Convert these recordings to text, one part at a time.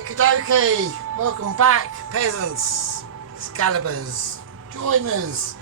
Okie dokie, welcome back, peasants, scalibers, joiners,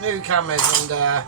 newcomers, and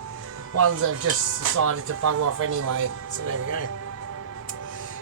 ones that have just decided to bugger off anyway. So there we go.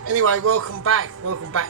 Anyway, welcome back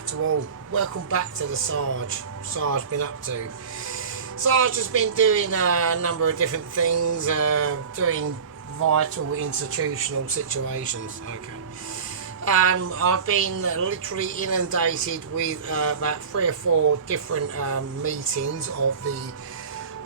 to all. Welcome back to the Sarge. Sarge been up to. Sarge has been doing a number of different things, doing vital institutional situations. Okay. I've been literally inundated with about 3 or 4 different meetings of the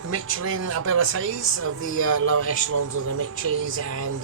Michelin abilities of the lower echelons of the Michis, and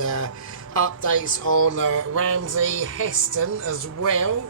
updates on Ramsey, Heston as well.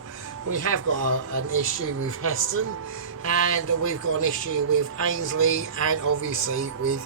We have got an issue with Heston, and we've got an issue with Ainsley, and obviously with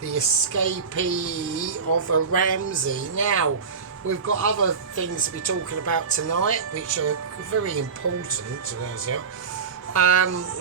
the escapee of a Ramsey. Now, we've got other things to be talking about tonight, which are very important to us.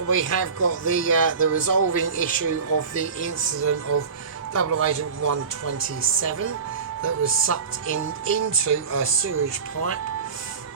We have got the resolving issue of the incident of Double Agent 127 that was sucked into a sewage pipe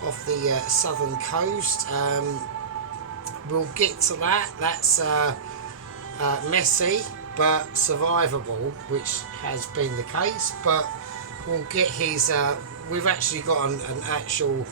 off the southern coast. We'll get to that. That's messy but survivable, which has been the case, but we'll get his we've actually got an actual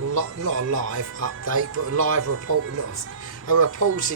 not a live update, but a live reporting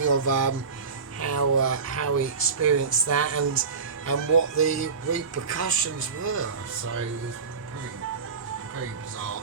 of how he experienced that and what the repercussions were. So it's very bizarre.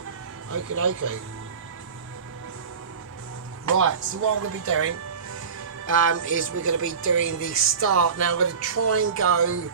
Okay. Right, so what I'm going to be doing is we're going to be doing the start. Now I'm going to try and go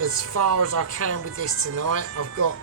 as far as I can with this tonight. I've got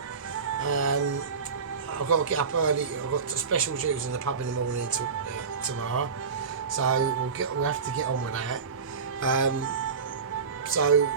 to get up early. I've got special duties in the pub in the morning tomorrow, so we'll have to get on with that. So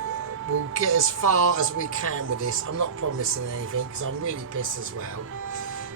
we'll get as far as we can with this. I'm not promising anything because I'm really pissed as well.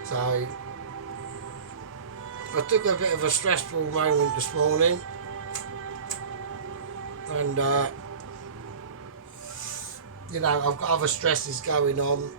So I took a bit of a stressful moment this morning, and you know, I've got other stresses going on.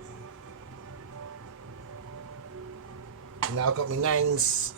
You know, I've got my nan's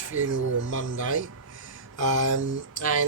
funeral on Monday, and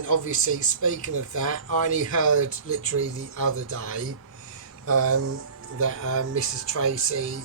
obviously, speaking of that, I only heard literally the other day that Mrs. Tracy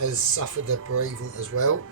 has suffered a bereavement as well.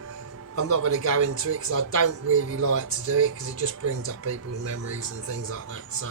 I'm not going to go into it because I don't really like to do it because it just brings up people's memories and things like that. So,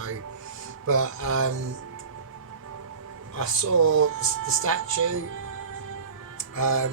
but I saw the statue. I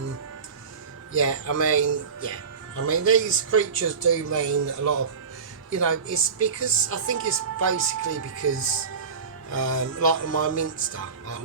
mean, these creatures do mean a lot of, you know, it's because, I think it's basically because, like my Minster,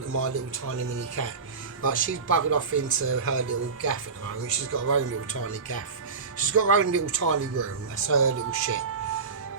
my little tiny mini cat, like she's buggered off into her little gaff at the moment. She's got her own little tiny gaff. She's got her own little tiny room. That's her little shit.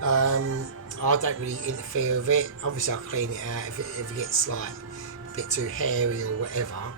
I don't really interfere with it. Obviously, I'll clean it out if it gets like a bit too hairy or whatever.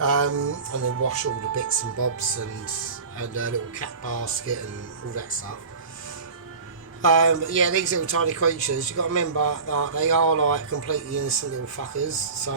And then wash all the bits and bobs and a little cat basket and all that stuff. But yeah, these little tiny creatures, you've got to remember that they are like completely innocent little fuckers. So,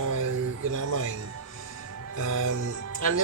you know what I mean? And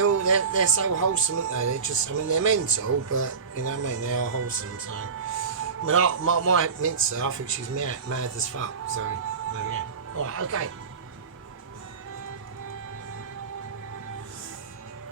they're so wholesome, aren't they? They're just, I mean, they're mental, but you know what I mean? They are wholesome. So, I mean, my Mincer, I think she's mad as fuck. So, yeah. Alright, okay.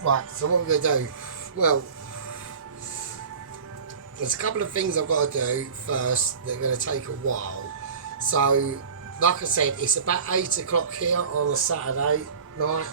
Right, so what we're going to do? Well, there's a couple of things I've got to do first. They're going to take a while. So, like I said, it's about 8 o'clock here on a Saturday night.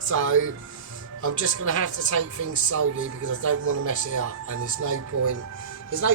So, I'm just going to have to take things slowly because I don't want to mess it up. And there's no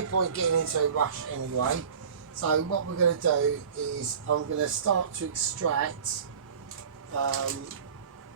point getting into a rush anyway. So, what we're going to do is I'm going to start to extract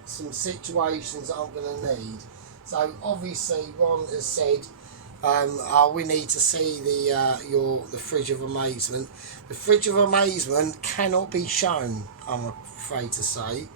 some situations that I'm going to need. So obviously Ron has said we need to see the Fridge of Amazement. The Fridge of Amazement cannot be shown, I'm afraid to say,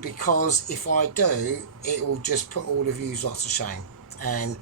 because if I do, it will just put all of you lots of shame, and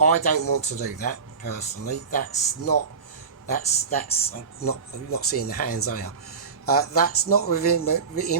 I don't want to do that personally. I'm not seeing the hands, are you? That's not within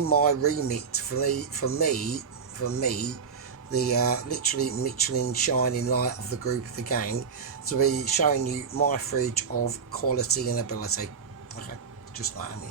my remit for me the literally Michelin shining light of the group of the gang, to be showing you my fridge of quality and ability. Okay, just like me.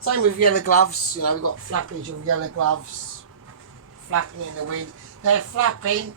Same with yellow gloves. You know, we've got flappage of yellow gloves flapping in the wind. They're flapping,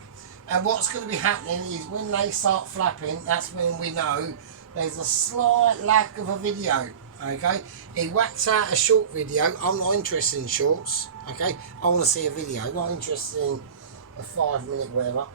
and what's going to be happening is when they start flapping, that's when we know there's a slight lack of a video. Okay, he whacks out a short video. I'm not interested in shorts. Okay, I want to see a video. I'm not interested in a 5 minute whatever.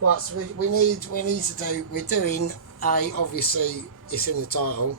Right, so we need to do. We're doing a, obviously it's in the title.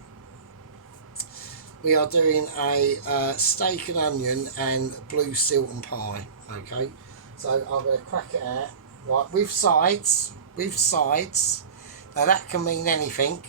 We are doing a steak and onion and blue Stilton pie. Okay, so I'm going to crack it out. Right, with sides. Now that can mean anything.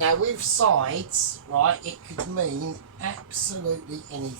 Now with sides, right, it could mean absolutely anything.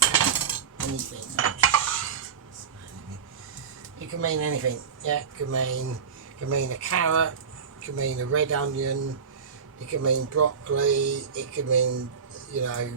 It can mean anything. Yeah, it could mean a carrot. It could mean a red onion. It could mean broccoli. It could mean, you know,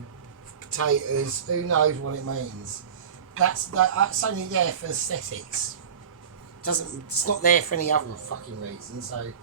potatoes. Who knows what it means? That's only there for aesthetics. It's not there for any other fucking reason. So,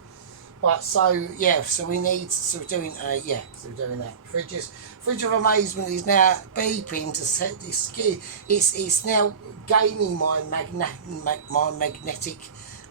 right. So yeah. So we need. So we're doing. Yeah. So we're doing that. Fridge of Amazement is now beeping to set this. It's now gaining my magnetic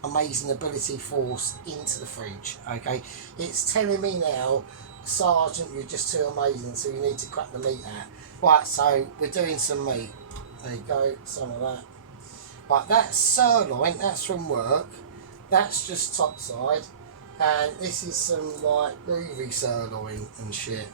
amazing ability force into the fridge. Okay. It's telling me now, Sergeant, you're just too amazing, so you need to crack the meat out. Right, so we're doing some meat. There you go, some of that. Right, that's sirloin, that's from work. That's just topside. And this is some like groovy sirloin and shit.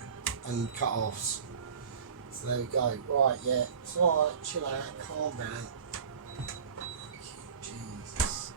And cut-offs. So there we go. Right, yeah. It's alright, chill out, calm down. Jesus.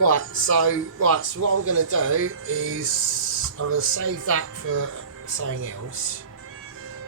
Right, so what I'm going to do is I'm going to save that for something else.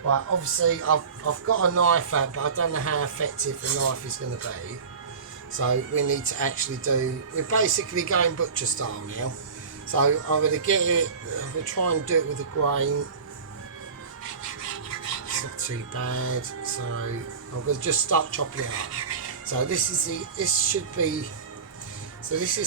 Right, obviously I've got a knife out, but I don't know how effective the knife is going to be. So we need to actually we're basically going butcher style now. So I'm going to get it, I'm going to try and do it with a grain. It's not too bad. So I'm going to just start chopping it up. So this is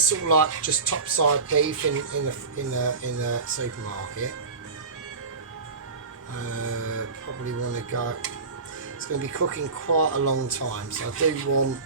sort of like just topside beef in the supermarket. Probably want to go. It's going to be cooking quite a long time, so I do want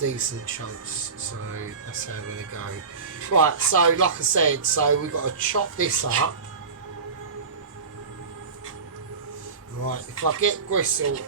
decent chunks. So that's how we're going to go. Right. So like I said, so we've got to chop this up. Right. If I get gristle.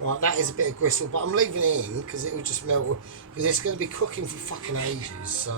Right, that is a bit of gristle, but I'm leaving it in because it will just melt. Because it's going to be cooking for fucking ages. So,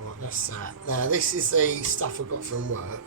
right, that's that. Now, this is the stuff I got from work.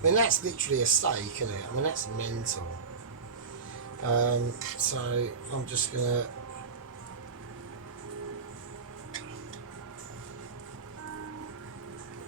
I mean, that's literally a steak, isn't it? I mean, that's mental. So, I'm just going to.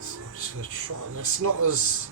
So I'm just going to try. That's not as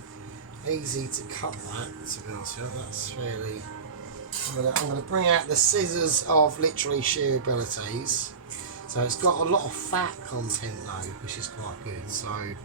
easy to cut that, to be honest with you. That's fairly. I'm going to bring out the scissors of literally sheer abilities. So it's got a lot of fat content though, which is quite good. So I'm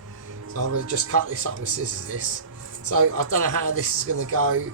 going to just cut this up with scissors. So I don't know how this is going to go.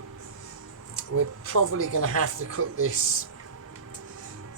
We're probably going to have to cook this.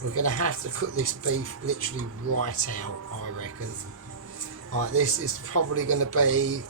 We're going to have to cook this beef literally right out, I reckon. Right, this is probably going to be.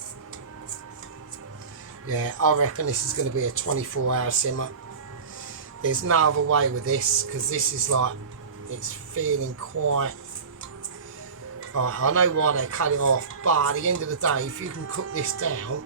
Yeah, I reckon this is going to be a 24-hour simmer. There's no other way with this, because this is like, it's feeling quite. Right, I know why they cut it off, but at the end of the day, if you can cook this down,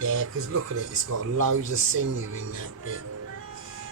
yeah, because look at it, it's got loads of sinew in that bit.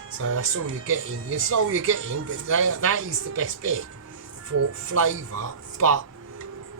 So that's all you're getting. It's all you're getting, but that is the best bit for flavour, but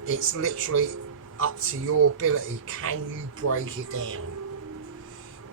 it's literally up to your ability. Can you break it down?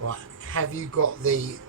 Right, have you got the.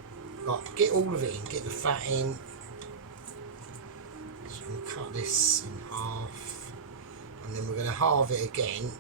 Right, get all of it in, get the fat in. So I'm going to cut this in half, and then we're going to halve it again.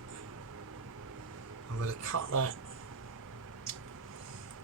I'm going to cut that.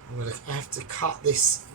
I'm going to have to cut this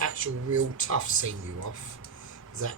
actual real tough sinew off. That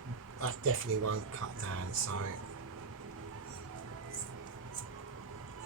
definitely won't cut down. So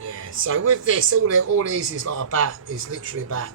yeah. So with this, all it is like a bat. Is literally a bat.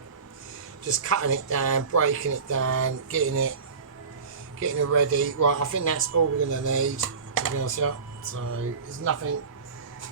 Just cutting it down, breaking it down, getting it. getting it ready. Right, I think that's all we're going to need, to be honest with you. So there's nothing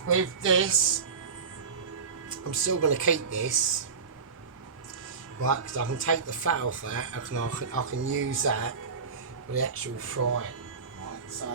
with this. I'm still going to keep this, right, because I can take the fat off that. I can use that for the actual frying. Right, so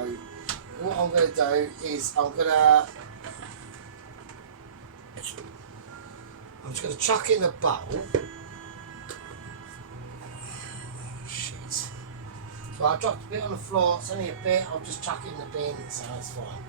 what I'm going to do is I'm just going to chuck it in a bowl. Shit. So I dropped a bit on the floor. It's only a bit. I'll just chuck it in the bin, so that's fine.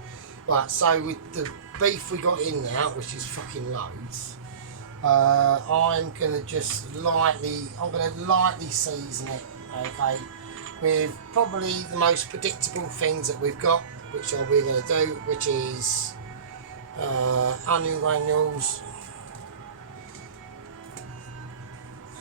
Right, so with the beef we got in now, which is fucking loads, I'm gonna just lightly season it, okay, with probably the most predictable things that we've got, which we're gonna do, which is onion granules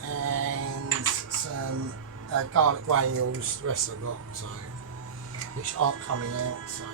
and some garlic granules. The rest I've got, so which aren't coming out, so.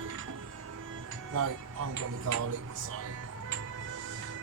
No, I haven't got any garlic, so.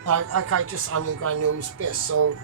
No, okay, just onion granules, bit of salt.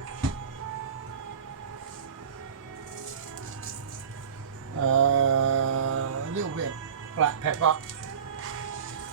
A little bit of black pepper.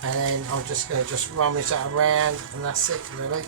And then I'm just going to rummage that around, and that's it, really.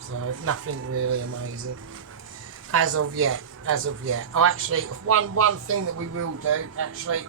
So, nothing really amazing. As of yet. Oh, actually, one thing that we will do, actually,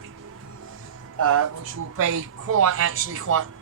which will be quite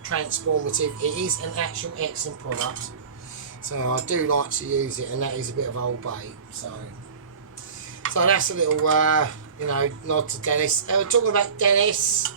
transformative. It is an actual excellent product, so I do like to use it, and that is a bit of Old Bay. So that's a little nod to Dennis. We're talking about Dennis.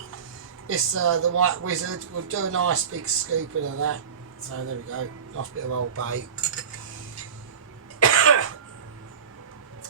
This the White Wizard. We'll do a nice big scooping of that. So there we go. Nice bit of Old Bay.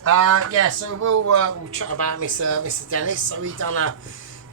Yeah. So we'll chat about Mr. Dennis. So he done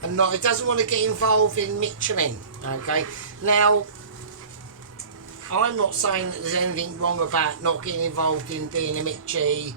he doesn't want to get involved in Michelin, okay? Now, I'm not saying that there's anything wrong about not getting involved in being a Mitchie.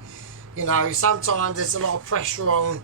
You know, sometimes there's a lot of pressure on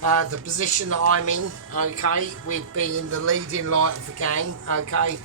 the position that I'm in, okay, with being the leading light of the gang, okay?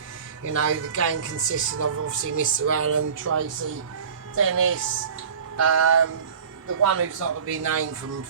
You know, the gang consisting of obviously Mr. Allen, Tracy, Dennis, the one who's not going to be named from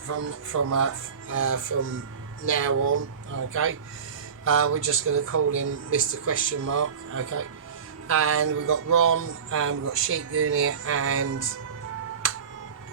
now on, okay. We're just going to call him Mr. Question Mark, okay. And we've got Ron, we've got Sheep Unit, and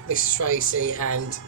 Mrs. Tracy, and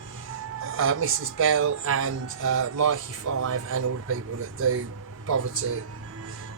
Mrs. Bell, and Mikey 5, and all the people that do bother to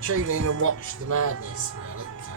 tune in and watch the madness, really. So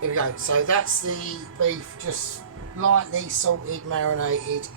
here we go. So that's the beef, just lightly salted, marinated,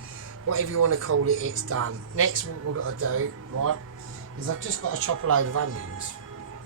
whatever you want to call it, it's done. Next, what we've got to do, right, is I've just got to chop a load of onions,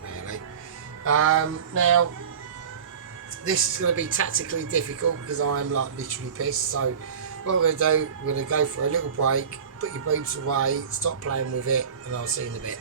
really. Now, this is going to be tactically difficult because I'm like literally pissed. So, what we're going to do, we're going to go for a little break, put your boobs away, stop playing with it, and I'll see you in a bit.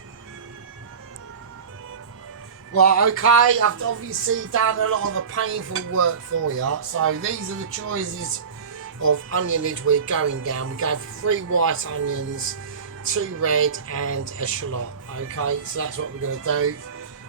Right, okay, I've obviously done a lot of the painful work for you. So, these are the choices of onionage we're going down. We go for 3 white onions, 2 red, and a shallot. Okay, so that's what we're going to do.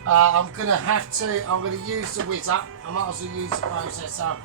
I'm going to use the whizzer. I might as well use the processor.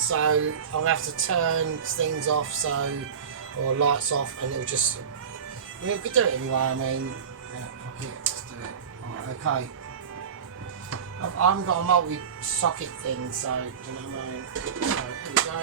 So I'm going to have to turn things off, or lights off, and it'll just, we could do it anyway. I mean, yeah, fuck it, let's do it. Right, okay. I haven't got a multi-socket thing, so do you know what I mean? So here we go.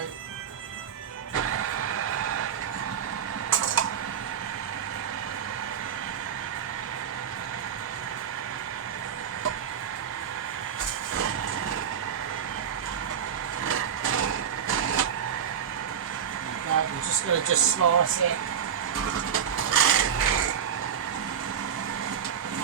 I'm just going to slice it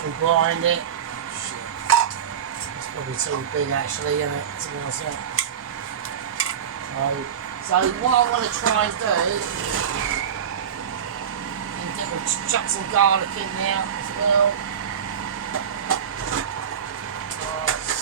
and grind it. It's probably too big actually, isn't it? To be honest. So what I want to try and do is chuck some garlic in there as well. Nice.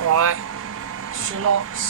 Right, shallots,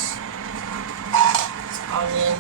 onion.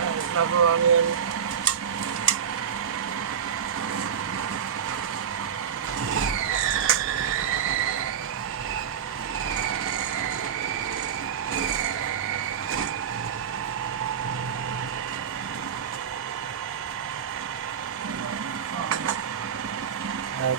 There's another onion.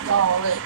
garlic.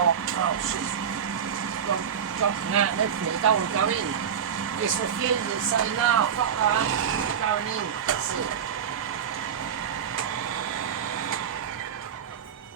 Oh shit. Dropping out and everything. It don't want to go in. It's refusing to say no, fuck that. It's going in. That's it.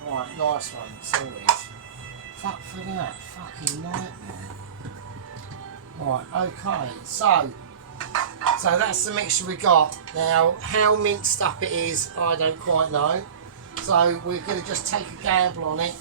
Right, nice one. Sorted. Fuck for that. Fucking nightmare. Right, okay. So that's the mixture we got. Now, how minced up it is, I don't quite know. So we're going to just take a gamble on it.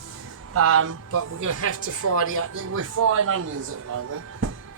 But we're going to have to fry we're frying onions at the moment.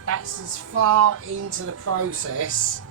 That's as far into the process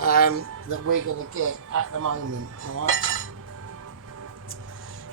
that we're going to get at the moment, right?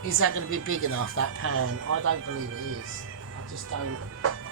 Is that going to be big enough, that pan? I don't believe it is. I just don't.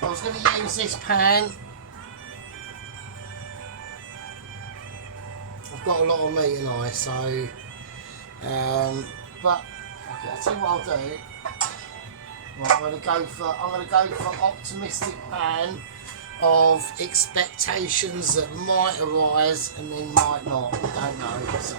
I was going to use this pan. I've got a lot of meat and so but okay, I'll tell you what I'll do. Right, I'm going to go for optimistic pan of expectations that might arise and then might not. I don't know, so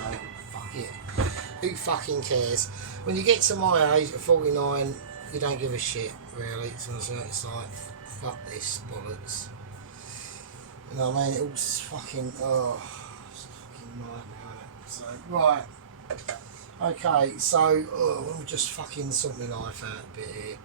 fuck it. Who fucking cares? When you get to my age at 49, you don't give a shit, really. So it's like, fuck this bollocks. You know what I mean? It was fucking, it's a fucking nightmare. So, right. Okay, so, we'll just fucking sort my knife out a bit here.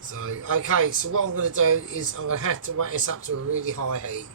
So, okay, so what I'm going to do is I'm going to have to wet this up to a really high heat.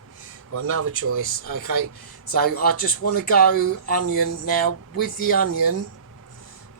Got another choice, okay. So, I just want to go onion. Now, with the onion,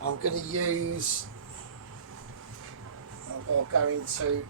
I'm going to use, I'll go into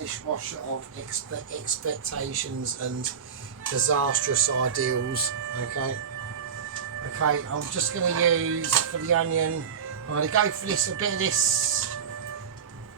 dishwasher of expectations and disastrous ideals, okay. Okay, I'm just going to use, for the onion, I'm going to go for this, a bit of this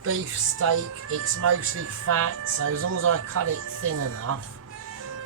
beef steak. It's mostly fat, so as long as I cut it thin enough,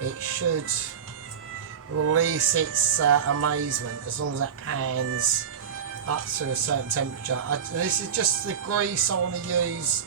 it should release its amazement, as long as that pan's up to a certain temperature. This is just the grease I want to use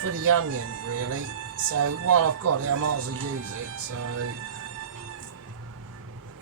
for the onion, really. So while I've got it, I might as well use it. So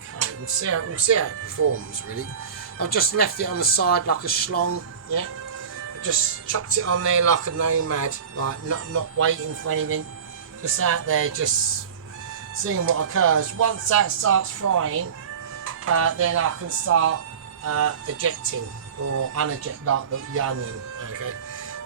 okay, we'll see how it performs, really. I've just left it on the side like a schlong, yeah. I just chucked it on there like a nomad, like not waiting for anything, just out there, just seeing what occurs. Once that starts frying, then I can start ejecting or uneject like the onion. Okay,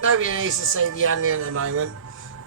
nobody needs to see the onion at the moment.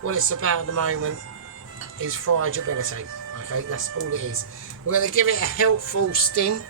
What it's about at the moment is friability. Okay, that's all it is. We're going to give it a helpful sting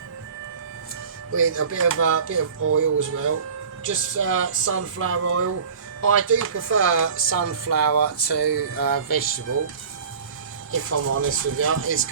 with a bit of oil as well. Just sunflower oil. I do prefer sunflower to vegetable, if I'm honest with you. It's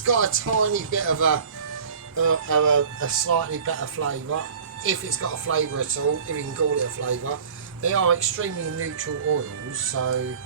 got a tiny bit of a slightly better flavour, if it's got a flavour at all, if you can call it a flavour. They are extremely neutral oils, so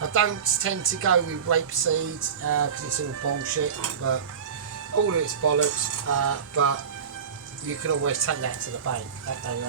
I don't tend to go with rapeseed because it's all bullshit, but all of it's bollocks. But you can always take that to the bank. That they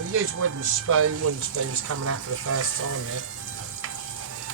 we use wooden spoon's coming out for the first time there.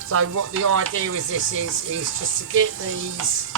So what the idea with this is just to get these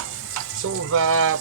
sort of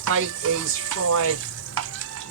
bake these fried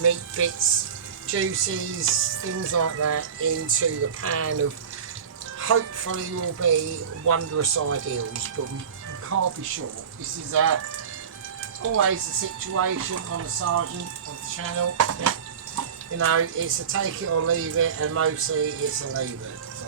meat bits, juices, things like that, into the pan of hopefully will be wondrous ideals, but we can't be sure. This is always the situation on the Sergeant of the channel. Yeah. You know, it's a take it or leave it, and mostly it's a leave it. So,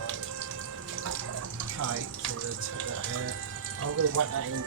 okay, so we're going to take that out. I'm going to wet that in.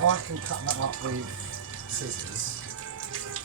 I can cut that up with scissors.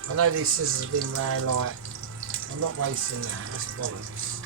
I know these scissors have been round like, I'm not wasting that, that's bollocks.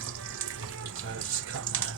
So just cut that.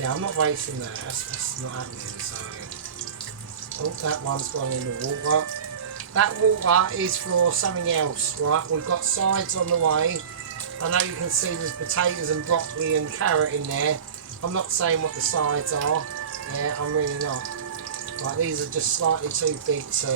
Yeah, I'm not wasting that, that's not happening, so. Oh, that one's gone in the water. That water is for something else, right? We've got sides on the way. I know you can see there's potatoes and broccoli and carrot in there. I'm not saying what the sides are. Yeah, I'm really not. Right, these are just slightly too big to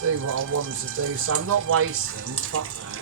do what I want them to do, so I'm not wasting. Fuck that.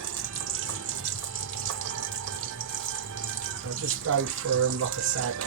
So I'll just go through them like a sado.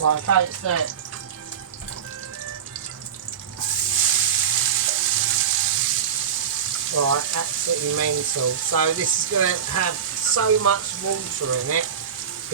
Right, okay, it's there. Right, absolutely mental. So this is going to have so much water in it,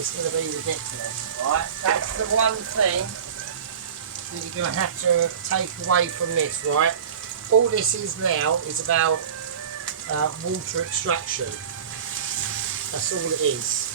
it's going to be ridiculous. Right, that's the one thing that you're going to have to take away from this, right? All this is now is about water extraction. That's all it is.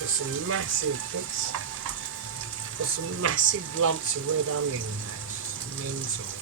There's some massive bits, got some massive lumps of red onion in that. It's just mental.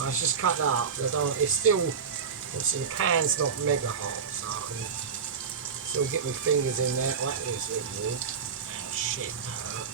Let's just cut that up. It's still, obviously the pan's not mega hot, so I can still get my fingers in there. Oh, that is a bit warm. Oh shit, that hurt.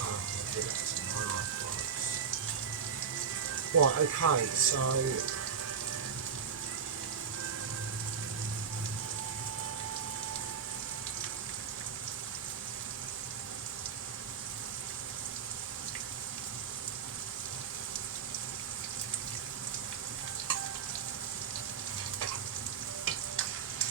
Oh, I'll do that as my knife. Right, okay, so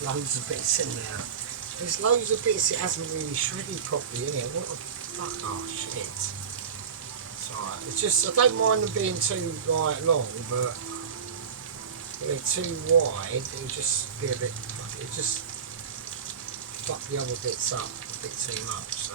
loads of bits in there. There's loads of bits it hasn't really shredded properly in it. What the fuck? Oh shit. It's alright. It's just, I don't mind them being too like long, but if they're too wide, it'll just be a bit, it'll just fuck the other bits up a bit too much, so.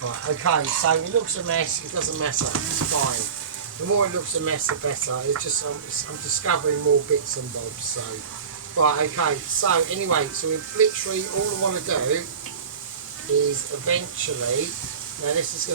Right, okay, so it looks a mess, it doesn't matter, it's fine. The more it looks a mess, the better. It's just, I'm discovering more bits and bobs, so. Right, okay, so anyway, so literally all I want to do is eventually, now this is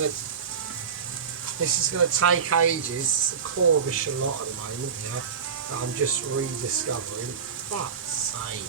going to take ages. It's the core of a shallot at the moment, yeah, that I'm just rediscovering. Fuck's sake.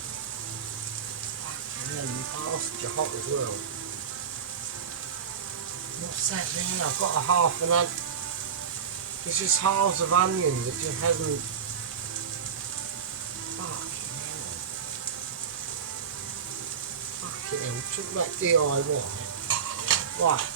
Fucking hell, you bastard, you're hot as well. What's that there? I've got a half an onion. It's just halves of onions, it just hasn't. Talk about DIY. Right.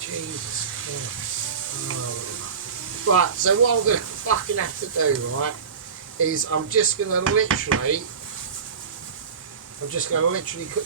Jesus Christ. Oh, right, so what I'm going to fucking have to do, right, is I'm just going to literally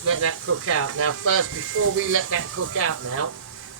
let that cook out. Now first, before we let that cook out now,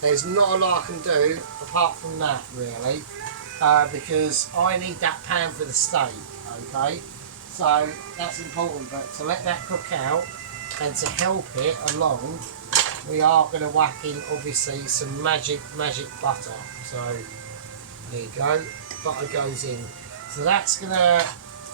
there's not a lot I can do apart from that, really, because I need that pan for the steak, okay? So that's important, but to let that cook out, and to help it along, we are going to whack in obviously some magic butter. So there you go, butter goes in. So that's going to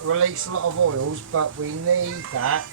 release a lot of oils, but we need that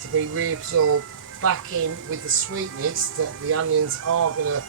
to be reabsorbed back in with the sweetness that the onions are going to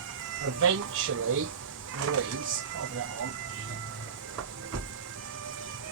eventually release. Hold that on.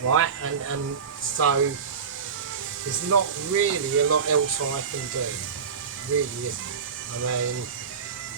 Right, and so there's not really a lot else I can do, really isn't. I mean,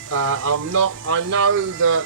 I know that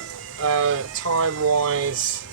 time-wise,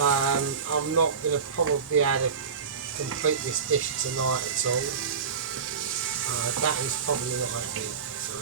I'm not going to probably be able to complete this dish tonight at all. That is probably not happening. So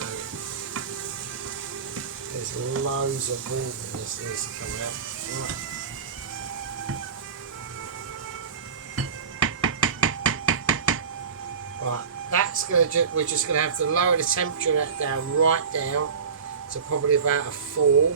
there's loads of water in this that needs to come out. Right. Right, that's we're just going to have to lower the temperature of that down, right down to probably about a 4,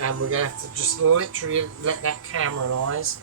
and we're going to have to just literally let that caramelise.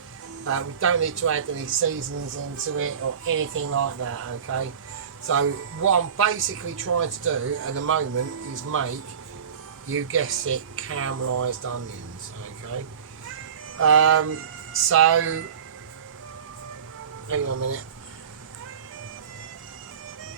We don't need to add any seasonings into it or anything like that, okay? So what I'm basically trying to do at the moment is make, you guessed it, caramelised onions, okay? So, hang on a minute.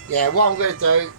Yeah, what I'm going to do,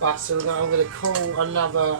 right, so I'm going to call another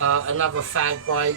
another fag break.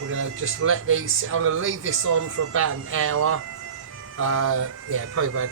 We're going to just let these sit. I'm going to leave this on for about an hour. Yeah, probably about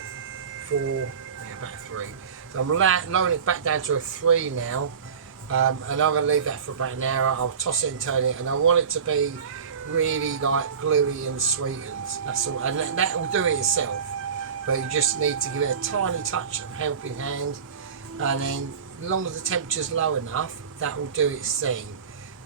4, yeah, about 3. So I'm lowering it back down to a 3 now, and I'm going to leave that for about an hour. I'll toss it and turn it, and I want it to be really like gluey and sweetened. That's all, and that will do it itself. But you just need to give it a tiny touch of helping hand, and then as long as the temperature's low enough, that will do its thing.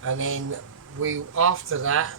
And then after that,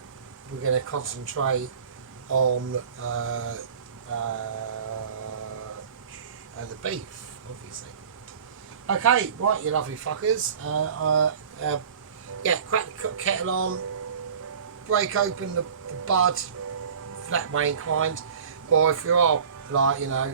we're going to concentrate on the beef, obviously. Okay, right, you lovely fuckers. yeah, crack the kettle on, break open the bud, flat way inclined, or if you are like, you know,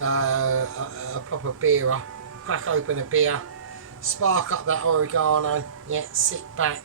a proper beerer, crack open a beer, spark up that oregano, yeah, sit back,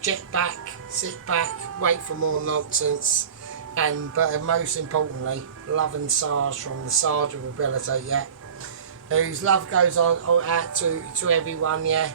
jet back, sit back, wait for more nonsense, and but most importantly, love and Sarge from the Sarge of Ability, yeah, whose love goes on out to everyone, yeah,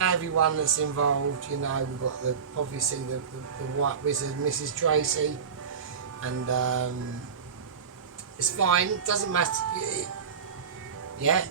everyone that's involved. You know, we've got obviously the White Wizard, Mrs. Tracy, and it's fine, doesn't matter, yeah.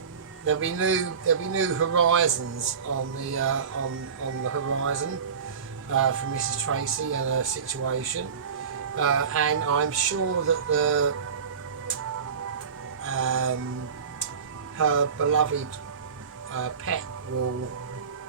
There'll be new horizons on the horizon for Mrs. Tracy and her situation, and I'm sure that her beloved pet will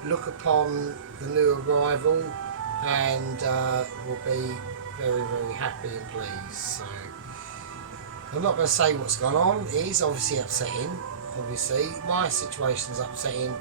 look upon the new arrival and will be very, very happy and pleased. So I'm not going to say what's gone on. It is obviously upsetting. Obviously, my situation's upsetting.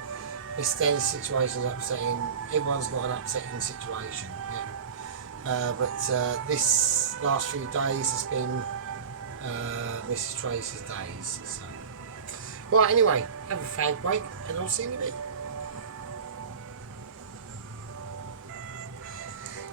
Miss Dennis' situation's upsetting. Everyone's got an upsetting situation. Yeah. But this last few days has been Mrs. Tracy's days. So. Right. Anyway, have a fag break, and I'll see you in a bit.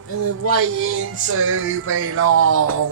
And the waiting to be long.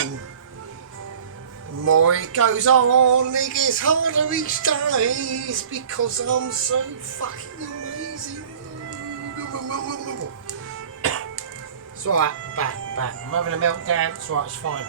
The more it goes on, it gets harder each day. It's because I'm so fucking amazing. It's alright, back. I'm having a meltdown. It's alright, it's fine.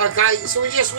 Okay, so we just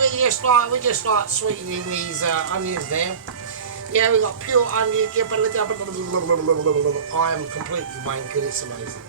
like sweetening these onions there. Yeah, we got pure onion. I am completely wanking. It's amazing.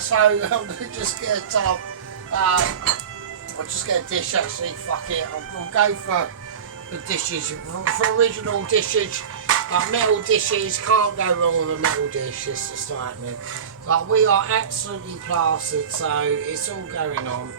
So I'm gonna just get I'll just get a dish actually, fuck it. I'll go for the dishes, for original dishes, like metal dishes, can't go wrong with a metal dish, it's just not happening. Like, we are absolutely plastered, so it's all going on.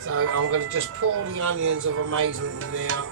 So I'm going to just pour the onions of amazement in there.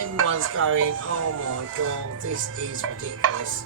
Everyone's going, oh my god, this is ridiculous.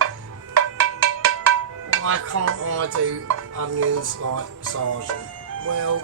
Why can't I do onions like Sergeant? Well,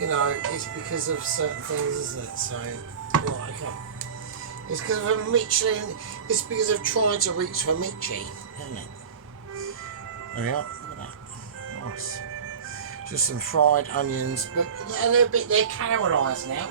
you know, it's because of certain things, isn't it? So, right, okay. It's because of Michelin. It's because of trying to reach for Mitchie, isn't it? There we are. Look at that. Nice. Just some fried onions, but they're caramelised now.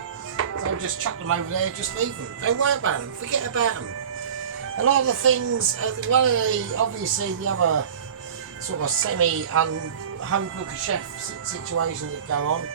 So just chuck them over there. Just leave them. Don't worry about them. Forget about them. A lot of the things. One of the obviously the other sort of home cooker chef situations that go on.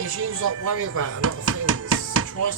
Is you like worry about a lot of things. Try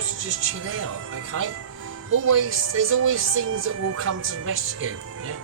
to just chill out, okay? There's always things that will come to the rescue, yeah?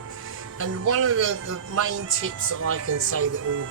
And one of the main tips that I can say that will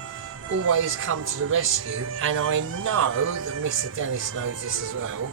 always come to the rescue, and I know that Mr. Dennis knows this as well,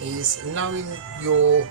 is knowing your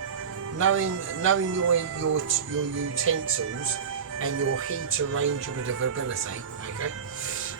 utensils and your heater range of ability, okay?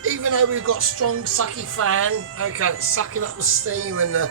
Even though we've got strong sucky fan, okay, it's sucking up the steam and the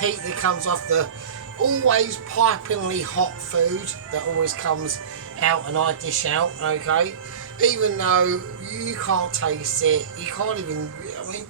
heat that comes off the always pipingly hot food that always comes out and I dish out, okay? Even though you can't taste it, you can't even, I mean,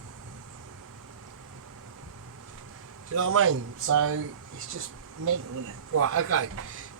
do you know what I mean? So it's just mental, isn't it? Right, okay,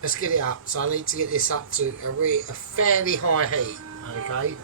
let's get it up. So I need to get this up to a fairly high heat, okay?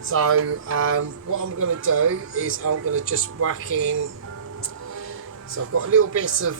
So what I'm going to do is I'm going to just whack in. So I've got a little bits of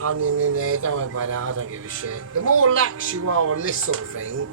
onion in there. Don't worry about that. I don't give a shit. The more lax you are on this sort of thing,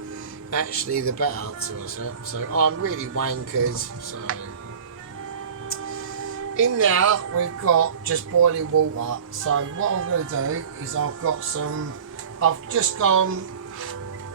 actually the better to myself. So I'm really wankered. So in there we've got just boiling water. So what I'm going to do is I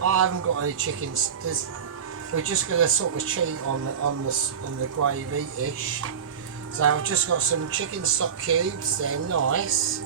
haven't got any chickens. We're just going to sort of cheat on the gravy-ish. So I've just got some chicken stock cubes. They're nice,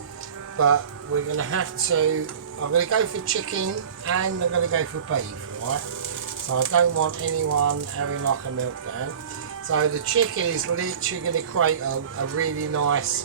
but we're going to have to. I'm going to go for chicken and I'm going to go for beef, right? So I don't want anyone having like a meltdown. So the chicken is literally going to create a really nice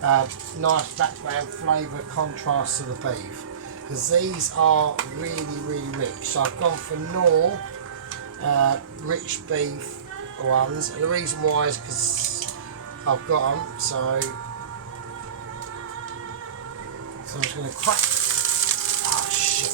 background flavour contrast to the beef. because these are really rich. So I've gone for Knorr rich beef ones, and the reason why is because I've got them. So I'm just going to crack. Oh shit!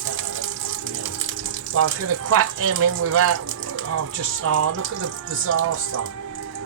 Well, I was going to crack them in without. I've just look at the disaster.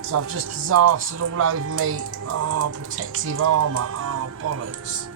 So I've just disastered all over me. Oh, protective armour. Oh, bollocks.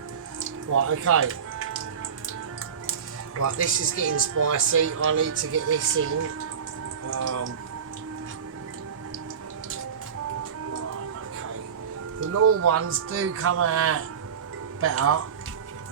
Right, okay. Right, this is getting spicy. I need to get this in. Right, okay. The Knorr ones do come out better.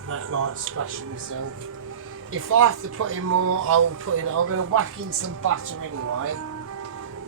That like splashing myself. If I have to put in more, I will put in. I'm going to whack in some butter anyway.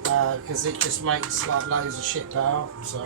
Because it just makes like loads of shit out. So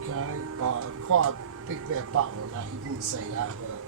okay, but quite a big bit of butter on that. You didn't see that, but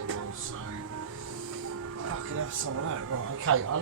it was. So I can have some of that. Right, okay. I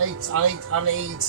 need.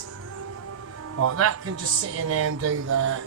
Right, that can just sit in there and do that.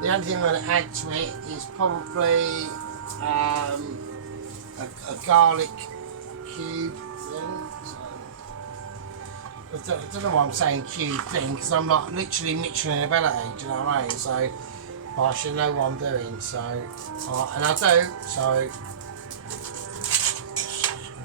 The only thing I'm going to add to it is probably a garlic cube thing. So, I don't know why I'm saying cube thing, because I'm not literally Michelin ability, do you know what I mean? So I should know what I'm doing. So and I do. So I'm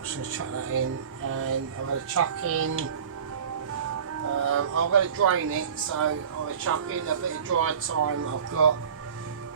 just going to chuck that in, and I'm going to chuck in. I'm going to drain it, so I'm going to chuck in a bit of dry thyme I've got.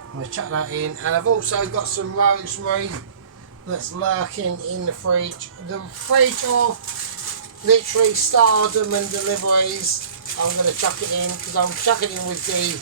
I'm going to chuck that in, and I've also got some rosemary that's lurking in the fridge. The fridge of literally stardom and deliveries. I'm going to chuck it in, because I'm chucking it in with the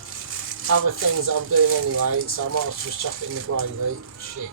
other things that I'm doing anyway, so I might as well just chuck it in the gravy. Shit.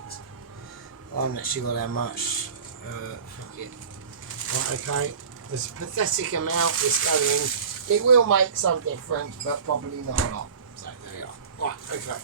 I haven't actually got that much. Fuck it. Right, okay. There's a pathetic amount that's going in. It will make some difference, but probably not a lot. So there you are. Right, okay.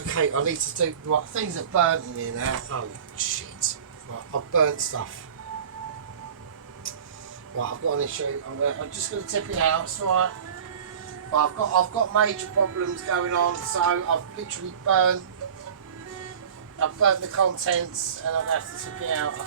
Okay, I need to do right. Things are burnt in here now. Oh shit! Right, I've burnt stuff. Right, I've got an issue. I'm just going to tip it out. It's alright. But I've got major problems going on. So I've literally burnt. I've burnt the contents, and I'm going to have to tip it out.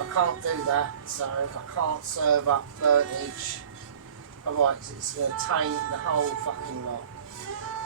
I can't do that, so I can't serve up burnage. Otherwise it's going to taint the whole fucking lot.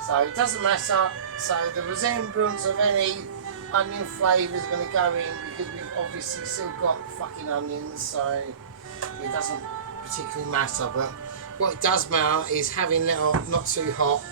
So it doesn't matter. So the resemblance of any onion flavour is going to go in, because we've obviously still got fucking onions, so it doesn't particularly matter. But what it does matter is having it not too hot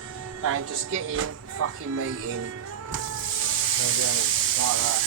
and just getting fucking meat in. There we go, like that.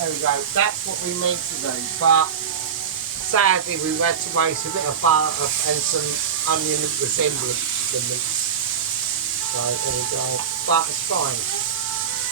There we go, that's what we meant to do, but sadly we had to waste a bit of butter and some onion resemblance to the meat. So there we go, but it's fine.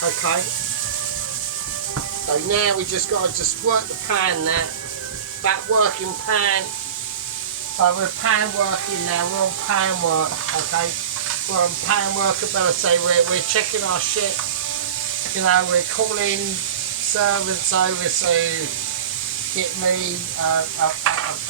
Okay, so now we just got to work the pan now, that working pan. So we're pan working now, we're on pan work, okay? We're on pan workability, we're checking our shit, you know, we're calling servants over to get me a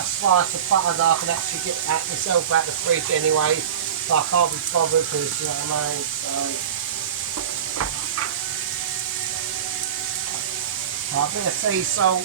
slice of butter that I can actually get myself out the fridge anyway, but I can't be bothered because, you know what I mean. So, a bit of sea salt,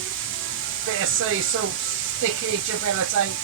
stickage ability,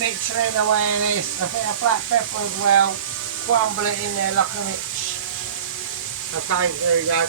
Michelin awareness, a bit of black pepper as well, crumble it in there like a Mitch. Okay, there we go.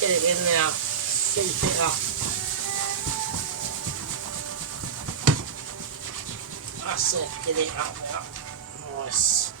Get it in now, soup it up. That's it, get it up now. Nice.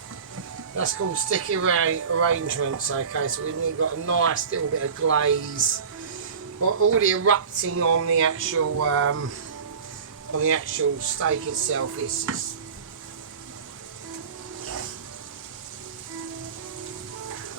That's called sticky arrangements, okay, so we've got a nice little bit of glaze. Already erupting on the actual steak itself. It's just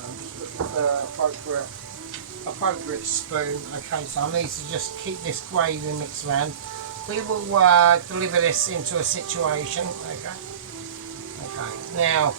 I'm just looking for appropriate spoon. Okay, so I need to just keep this gravy mixed around. We will deliver this into a situation. Okay. Now.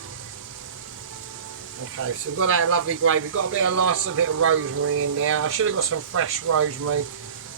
Okay, so we've got that lovely gravy. We've got a bit of bit of rosemary in there. I should have got some fresh rosemary,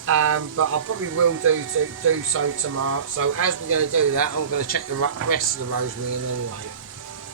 but I probably will do so tomorrow. So as we're going to do that, I'm going to check the rest of the rosemary in anyway.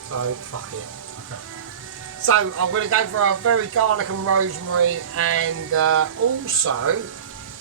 So fuck it. Okay. So I'm going to go for a very garlic and rosemary, and also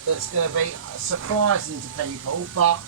that's going to be surprising to people, but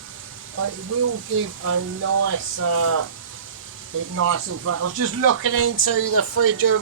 it will give a nice little flavour. I was just looking into the fridge of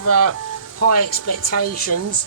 high expectations,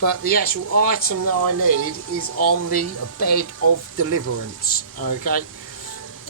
but the actual item that I need is on the bed of deliverance. Okay.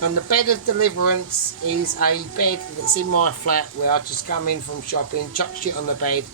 And the bed of deliverance is a bed that's in my flat where I just come in from shopping, chuck shit on the bed,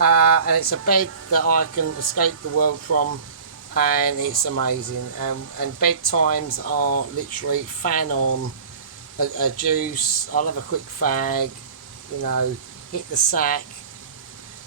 and it's a bed that I can escape the world from, and it's amazing. And bedtimes are literally fan on, a juice, I'll have a quick fag, you know, hit the sack,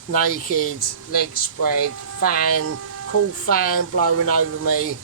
naked, legs spread, fan, cool fan blowing over me,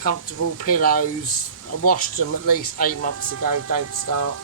comfortable pillows. I washed them at least 8 months ago. Don't start.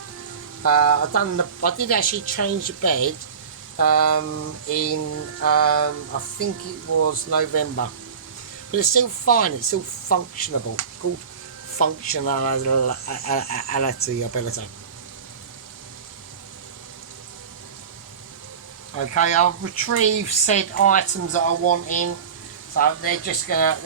I did actually change the bed in I think it was November, but it's still fine. It's still functionable. It's called functionality ability. Okay, I've retrieved said items that I want in, so they're just gonna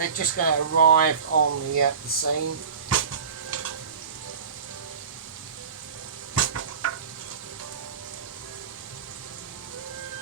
arrive on the scene.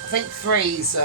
I think 3's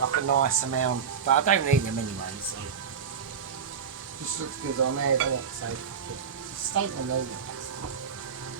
like a nice amount, but I don't need them anyway, so just looks good on there, doesn't it? So statement over.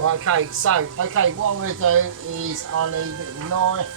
Right, okay, so what I'm going to do is I need a little knife.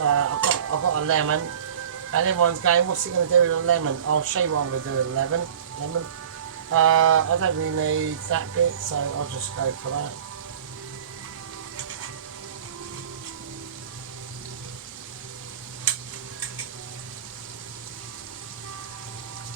I've got a lemon, and everyone's going, what's he going to do with a lemon? I'll show you what I'm going to do with a lemon. I don't really need that bit, so I'll just go for that.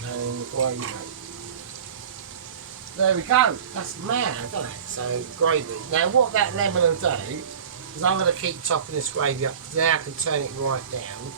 And the gravy. There we go. That's mad, isn't it? So gravy. Now what that lemon will do is I'm going to keep topping this gravy up. Now I can turn it right down,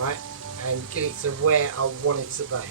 right, and get it to where I want it to be.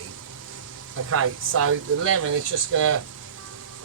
Okay, so the lemon is just going to,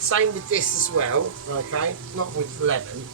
same with this as well. Okay, not with lemon,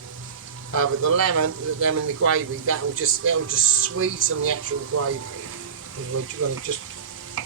but the lemon, the gravy, that will just sweeten the actual gravy. You're going to just,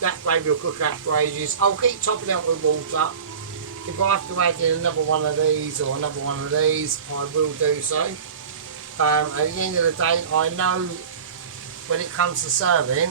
that gravy will cook up for ages. I'll keep topping up with water. If I have to add in another one of these or another one of these, I will do so. At the end of the day, I know when it comes to serving,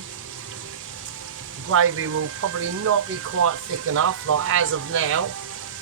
the gravy will probably not be quite thick enough. Like as of now,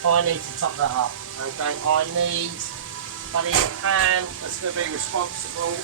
I need to top that up. Okay, I need a pan that's going to be responsible.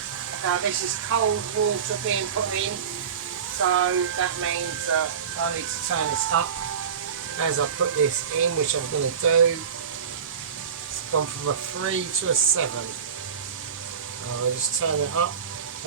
Now this is cold water being put in, so that means I need to turn this up. As I put this in, which I'm going to do, it's gone from a 3 to a 7. I'll just turn it up,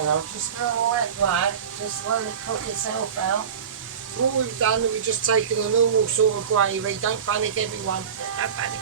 and I'm just going to let that, just let it cook itself out. So what we've done is we've just taken a normal sort of gravy. Don't panic, everyone. Don't panic.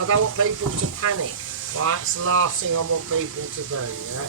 I don't want people to panic. Right, it's the last thing I want people to do. Yeah.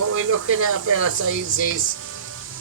What we're looking at abilities is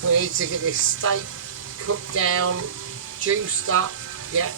we need to get this steak cooked down, juiced up. Yeah,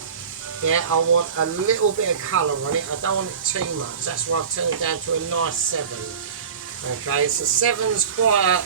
I want a little bit of colour on it. I don't want it too much. That's why I've turned it down to a nice 7. Okay, so 7's quite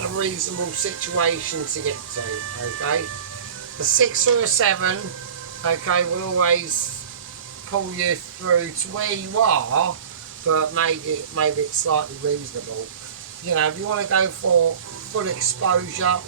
a reasonable situation to get to. Okay, a 6 or a 7, okay, will always pull you through to where you are, but make it slightly reasonable. You know, if you want to go for full exposure,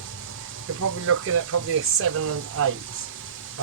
you're probably looking at a 7 and 8.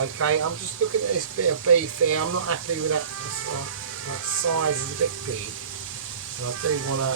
Okay, I'm just looking at this bit of beef here. I'm not happy with that. That size is a bit big, so I do want to.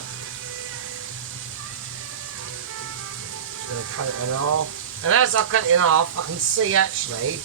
Just going to cut it in half, and as I cut it in half, I can see actually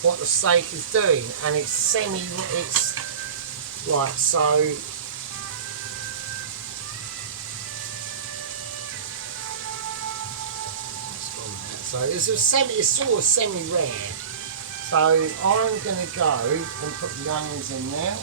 what the steak is doing, and it's right. So it's sort of semi-rare. So I'm going to go and put the onions in now.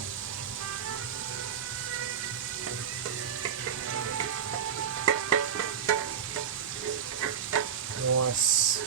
Nice.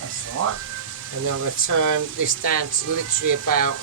That's right. And then I'm going to turn this down to literally about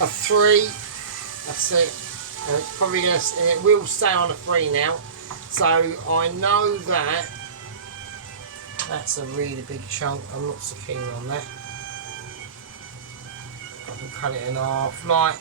a 3. That's it. And it's probably going to, and it will stay on a 3 now. So I know that that's a really big chunk. I'm not so keen on that. I can cut it in half, like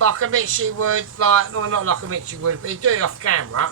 a Mitchie would, like, no, not like a Mitchie would, but he'd do it off camera.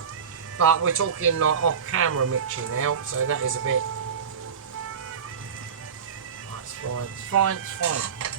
But we're talking like off camera Mitchie now, so that is a bit. That's fine. It's fine. It's fine.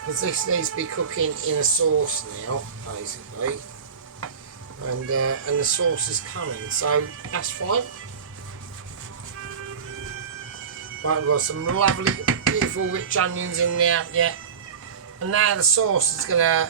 Because this needs to be cooking in a sauce now, basically, and the sauce is coming, so that's fine. Right, we've got some lovely, beautiful, rich onions in there, yeah. And now the sauce is going to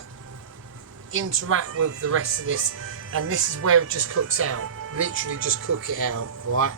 interact with the rest of this, and this is where it just cooks out. Literally just cook it out, right?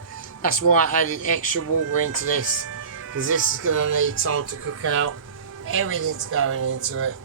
That's why I added extra water into this, because this is going to need time to cook out. Everything's going into it.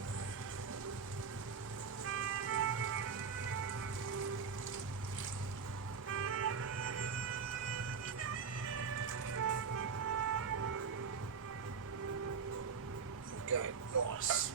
Okay, nice.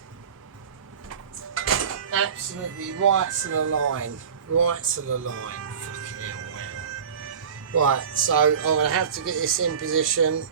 Absolutely right to the line. Right to the line. Fucking hell, wow. Right, so I'm going to have to get this in position.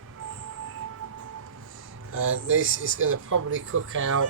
And this is going to probably cook out.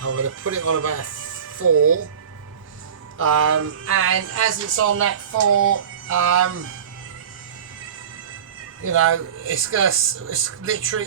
I'm going to put it on about a 4. And as it's on that 4, you know, it's literally,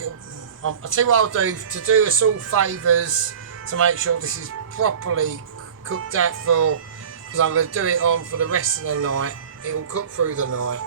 I'll tell you what I'll do, to do us all favours, to make sure this is properly cooked out for, because I'm going to do it on for the rest of the night. It will cook through the night.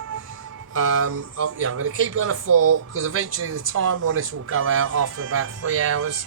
I'm going to keep it on a 4, because eventually the timer on this will go out after about 3 hours,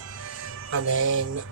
and then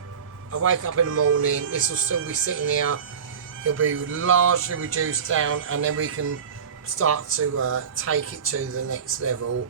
I wake up in the morning, this will still be sitting here, it'll be largely reduced down, and then we can start to take it to the next level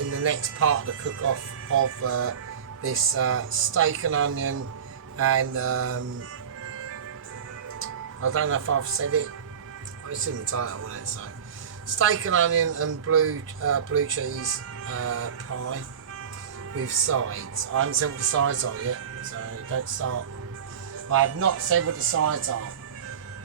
in the next part of the cook-off of this steak and onion, and I don't know if I've said it, it's in the title on it, so steak and onion and blue cheese pie with sides. I haven't said what the sides are yet, so don't start. I have not said what the sides are.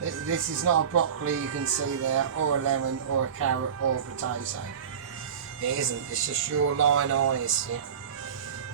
This is not a broccoli you can see there, or a lemon, or a carrot, or a potato. It isn't, it's just your line eyes. Yeah.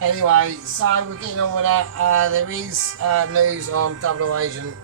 Anyway, so we're getting on with that. There is news on Double Agent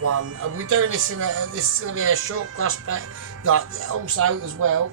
1. We're doing this in this is going to be a short crust pack, like also as well,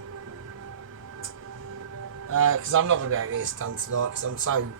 because I'm not going to be able to get this done tonight, because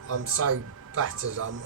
I'm so battered. I'm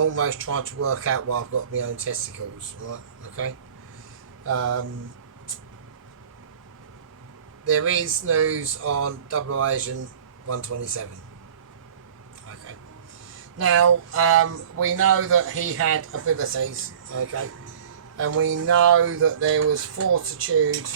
almost trying to work out why I've got my own testicles, right? Okay. There is news on Double Agent 127. Okay. Now, we know that he had abilities, okay, and we know that there was fortitude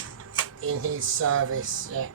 in his service, yeah.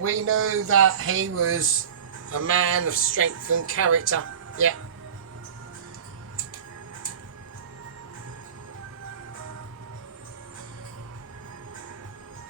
We knew that he was a man of strength and character, yeah.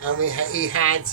And he had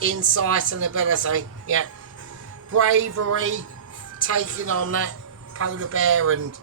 insight and ability, yeah. Bravery, taking on that polar bear and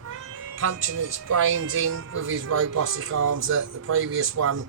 punching its brains in with his robotic arms. That the previous one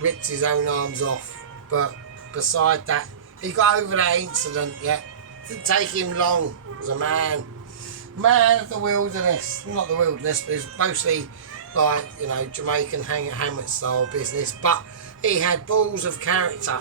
ripped his own arms off. But beside that, he got over that incident, yeah. Didn't take him long. He was a man of the wilderness. Not the wilderness, but it's mostly like, you know, Jamaican hammock style business. But he had balls of character,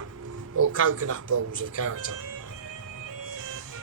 or coconut balls of character.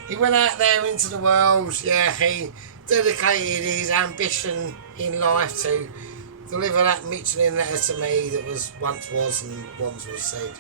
He went out there into the world, yeah, he dedicated his ambition in life to deliver that Michelin letter to me that once was said.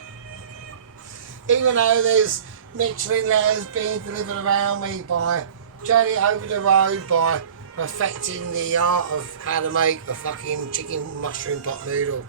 Even though there's Michelin letters being delivered around me by Johnny over the road, by perfecting the art of how to make a fucking chicken mushroom pot noodle.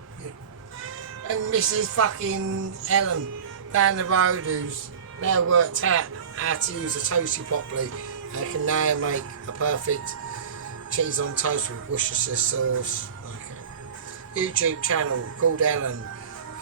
And Mrs. fucking Ellen down the road, who's now worked out how to use a toasty properly and can now make a perfect cheese on toast with Worcestershire sauce. Okay. YouTube channel called Ellen,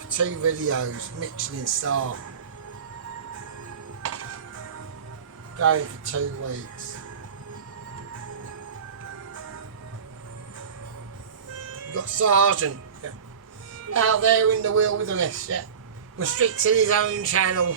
2 videos, Michelin star. going for 2 weeks. We've got Sergeant out there in the wilderness, restricting his own channel,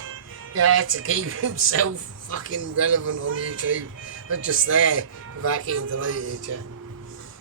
to keep himself fucking relevant on YouTube, and just there without getting deleted,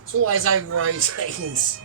It's always over 18s. So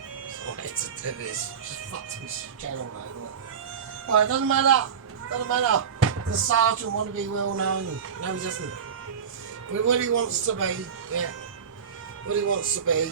I have to do this. Just fucked his channel though. Well, it doesn't matter. Doesn't matter. The Sergeant want to be well known. No, he doesn't. But what he wants to be, what he wants to be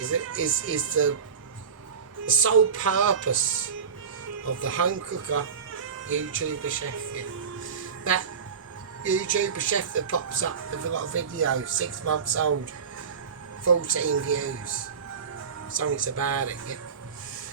is the sole purpose of the home cooker YouTuber chef. That YouTuber chef that pops up, they've got a video, 6 months old, 14 views. Something's about it,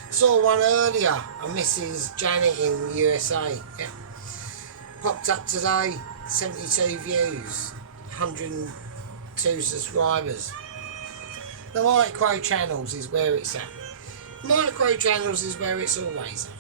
Saw one earlier, a Mrs. Janet in the USA, Popped up today, 72 views, 102 subscribers. The micro channels is where it's at. Micro channels is where it's always at.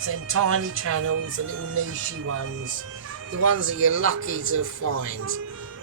Some tiny channels, the little nichey ones, the ones that you're lucky to find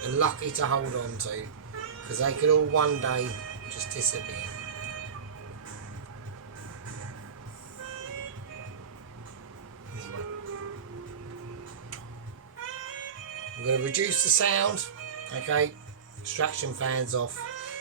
and lucky to hold on to, because they could all one day just disappear. Anyway, I'm going to reduce the sound, extraction fan's off.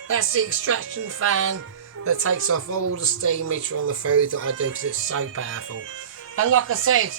That's the extraction fan that takes off all the steamage from the food that I do because it's so powerful. And like I said,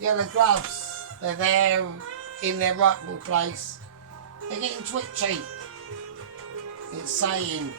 yellow gloves, they're there in their rightful place. They're getting twitchy. It's saying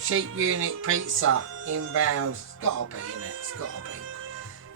sheep unit pizza inbound. It's got to be, innit? It's got to be.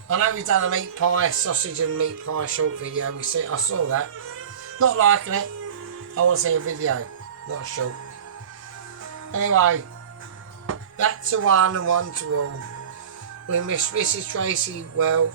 I know we've done a meat pie, sausage and meat pie short video. I saw that. Not liking it. I want to see a video, not a short. Anyway, back to one and one to all. We miss Mrs. Tracy well,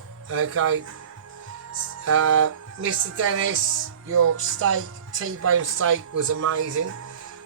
Mr. Dennis, your steak, T-bone steak was amazing.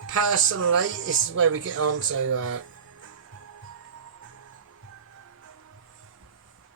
Personally, this is where we get on to,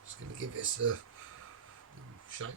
just going to give this a shake.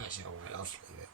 Actually, I'll just leave it.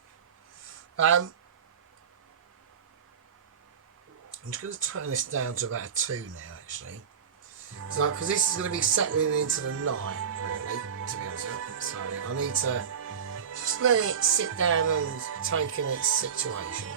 I'm just going to turn this down to about a 2 now, actually. So, because this is going to be settling into the night, really, to be honest with you. So, I need to just let it sit down and take in its situation.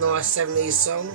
Nice 70s song.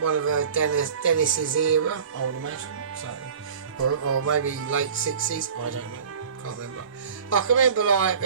One of Dennis's era, I would imagine. So, or maybe late 60s, I don't know. Can't remember. I can remember, like,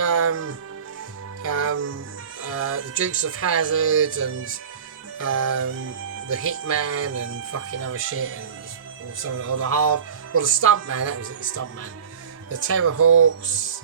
the Dukes of Hazzard and the Hitman and fucking other shit, and or something, or the Stuntman. That was it, the Stuntman. The Terror Hawks,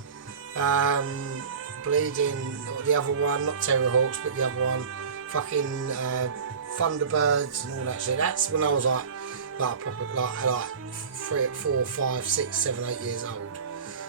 Bleeding, or the other one, not Terror Hawks, but the other one, fucking Thunderbirds and all that shit. That's when I was like 3, 4, 5, 6, 7, 8 years old.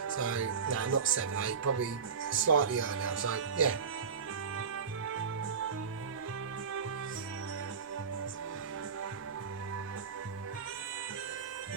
So no, not 7, 8, probably slightly earlier. So yeah.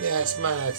Yeah, it's mad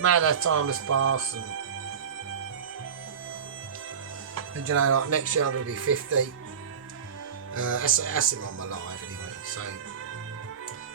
how time has passed, and you know, like next year I'm going to be 50. That's in on my life anyway, so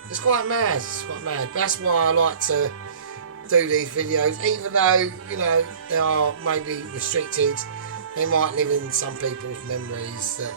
it's quite mad. But that's why I like to do these videos, even though, you know, they are maybe restricted. They might live in some people's memories that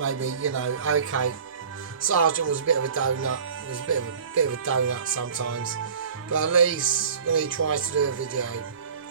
maybe, you know, okay, Sergeant was a bit of a donut. He was a bit of a donut sometimes, but at least when he tries to do a video,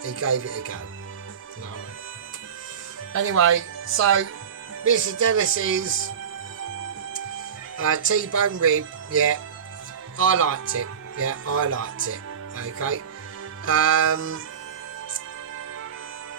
he gave it a go. No. Anyway, so Mr. Dennis's T-bone rib, yeah, I liked it. Yeah, I liked it. Okay.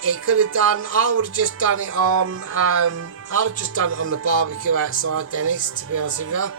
It could have done. I would have just done it on. I'd have just done it on the barbecue outside, Dennis. To be honest with you,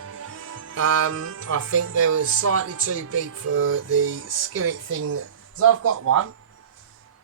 I think they were slightly too big for the skillet thing. Because I've got one,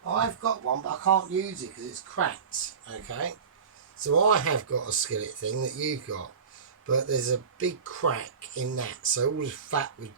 but I can't use it because it's cracked. Okay, so I have got a skillet thing that you've got, but there's a big crack in that, so all the fat would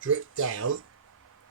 drip down.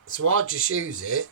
So I just use it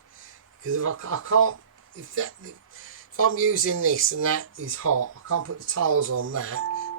because I can't, if I'm using this and that is hot, I can't put the tiles on that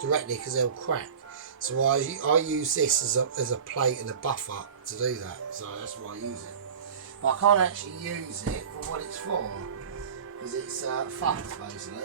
directly because they'll crack. So I use this as a plate and a buffer to do that. So that's why I use it. But I can't actually use it for what it's for because it's fucked basically.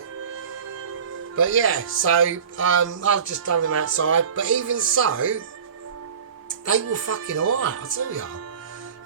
But yeah, so I've just done them outside. But even so, they were fucking alright, I tell you.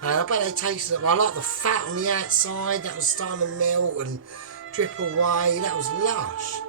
And I bet they tasted it. I like the fat on the outside, that was starting to melt and drip away, that was lush.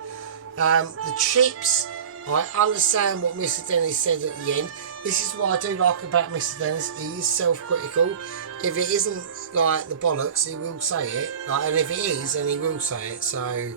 The chips, I understand what Mr. Dennis said at the end. This is what I do like about Mr. Dennis, he is self-critical. If it isn't like the bollocks, he will say it. And if it is, then he will say it. So,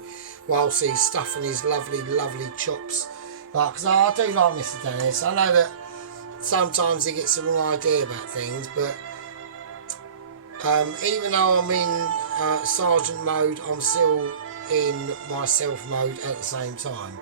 whilst he's stuffing his lovely, lovely chops. Because I do like Mr. Dennis. I know that sometimes he gets the wrong idea about things, but even though I'm in sergeant mode, I'm still in my self mode at the same time.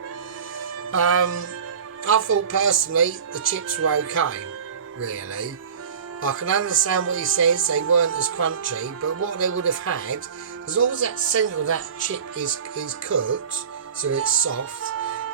I thought personally the chips were okay, really. I can understand what he says, they weren't as crunchy, but what they would have had, as long as that centre of that chip is cooked, so it's soft,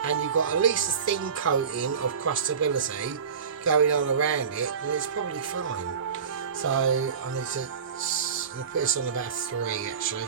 and you've got at least a thin coating of crustability going on around it, then it's probably fine. So I need to put this on about 3 actually.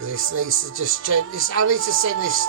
This needs to just I need to send this.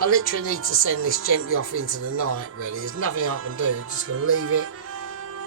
I literally need to send this gently off into the night. Really, there's nothing I can do. I'm just going to leave it.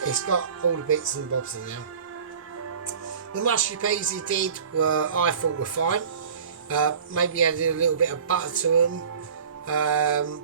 It's got all the bits and bobs in there. The mushy peas he did I thought were fine. Maybe added a little bit of butter to them,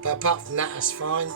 but apart from that, that's fine.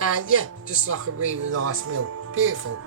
And yeah, just like a really nice meal. Beautiful.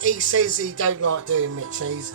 He says he don't like doing Mitchies.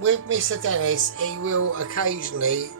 With Mr. Dennis, he will occasionally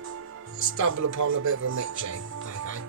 stumble upon a bit of a Mitchie. Okay.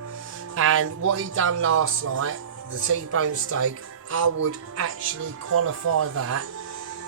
And what he done last night, the T-bone steak, I would actually qualify that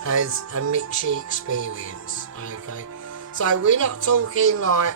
as a Mitchie experience. Okay. So we're not talking like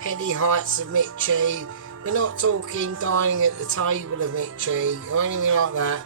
heady heights of Mitchie. We're not talking dining at the table of Mitchie or anything like that.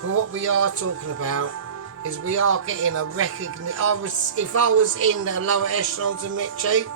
But what we are talking about is we are getting a recognition. If I was in the lower echelons of Mitchie,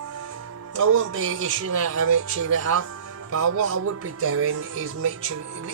I wouldn't be issuing out a Mitchie letter. But what I would be doing is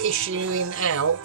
issuing out,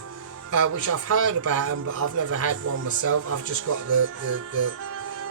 which I've heard about them, but I've never had one myself. I've just got the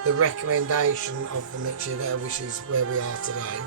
recommendation of the Mitchie letter, which is where we are today.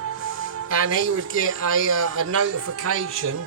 And he would get a notification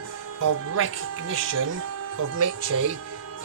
of recognition of Mitchie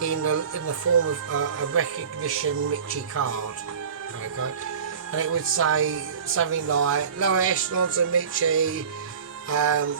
in the form of a recognition Mitchie card. Okay, and it would say something like lower echelons of Mitchie,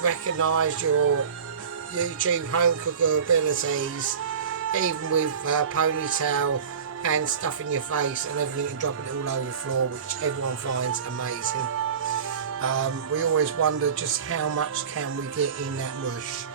recognise your YouTube home cooker abilities, even with ponytail and stuff in your face and everything, and dropping it all over the floor, which everyone finds amazing. We always wonder just how much can we get in that mush.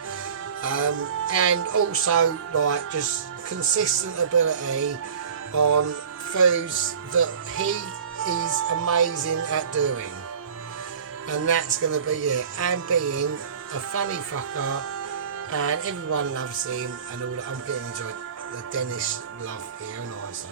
And also like just consistent ability on foods that he is amazing at doing, and that's going to be it. And being a funny fucker, and everyone loves him, and all that. I'm getting into the Dennis love here, and I say,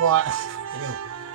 right,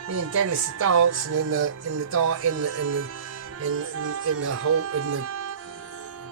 me and Dennis are dancing in the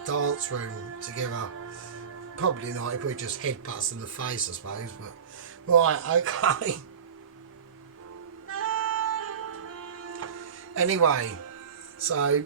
dance room together. Probably not, he probably just headbutts in the face, I suppose, but right, okay. Anyway, so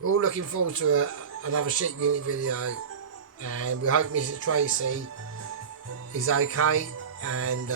we're all looking forward to another shit unit video, and we hope Mrs. Tracy is okay, and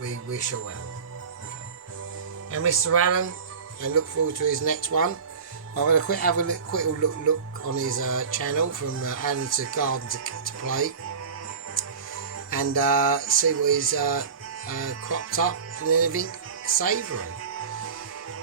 we wish her well. Okay. And Mr. Allen, and look forward to his next one. I'm going to have a quick look on his channel from Allen to Garden to Play, and see what he's cropped up and anything savoury.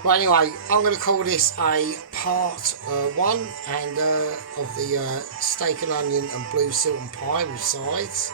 Well, anyway, I'm going to call this a part 1 and of the steak and onion and blue Stilton pie with sides,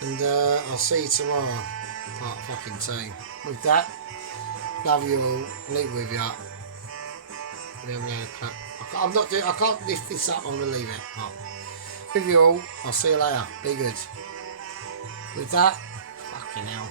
and I'll see you tomorrow, part fucking 2. With that, love you all, leave with you. Never know, clap. I'm not doing. I can't lift this up. I'm gonna leave it. Oh. With you all. I'll see you later. Be good. With that, fucking hell.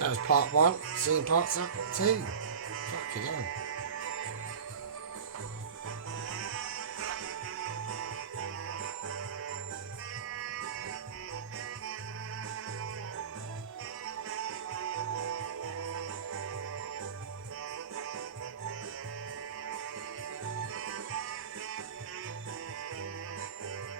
That was part 1. Seeing part 2. Fucking hell.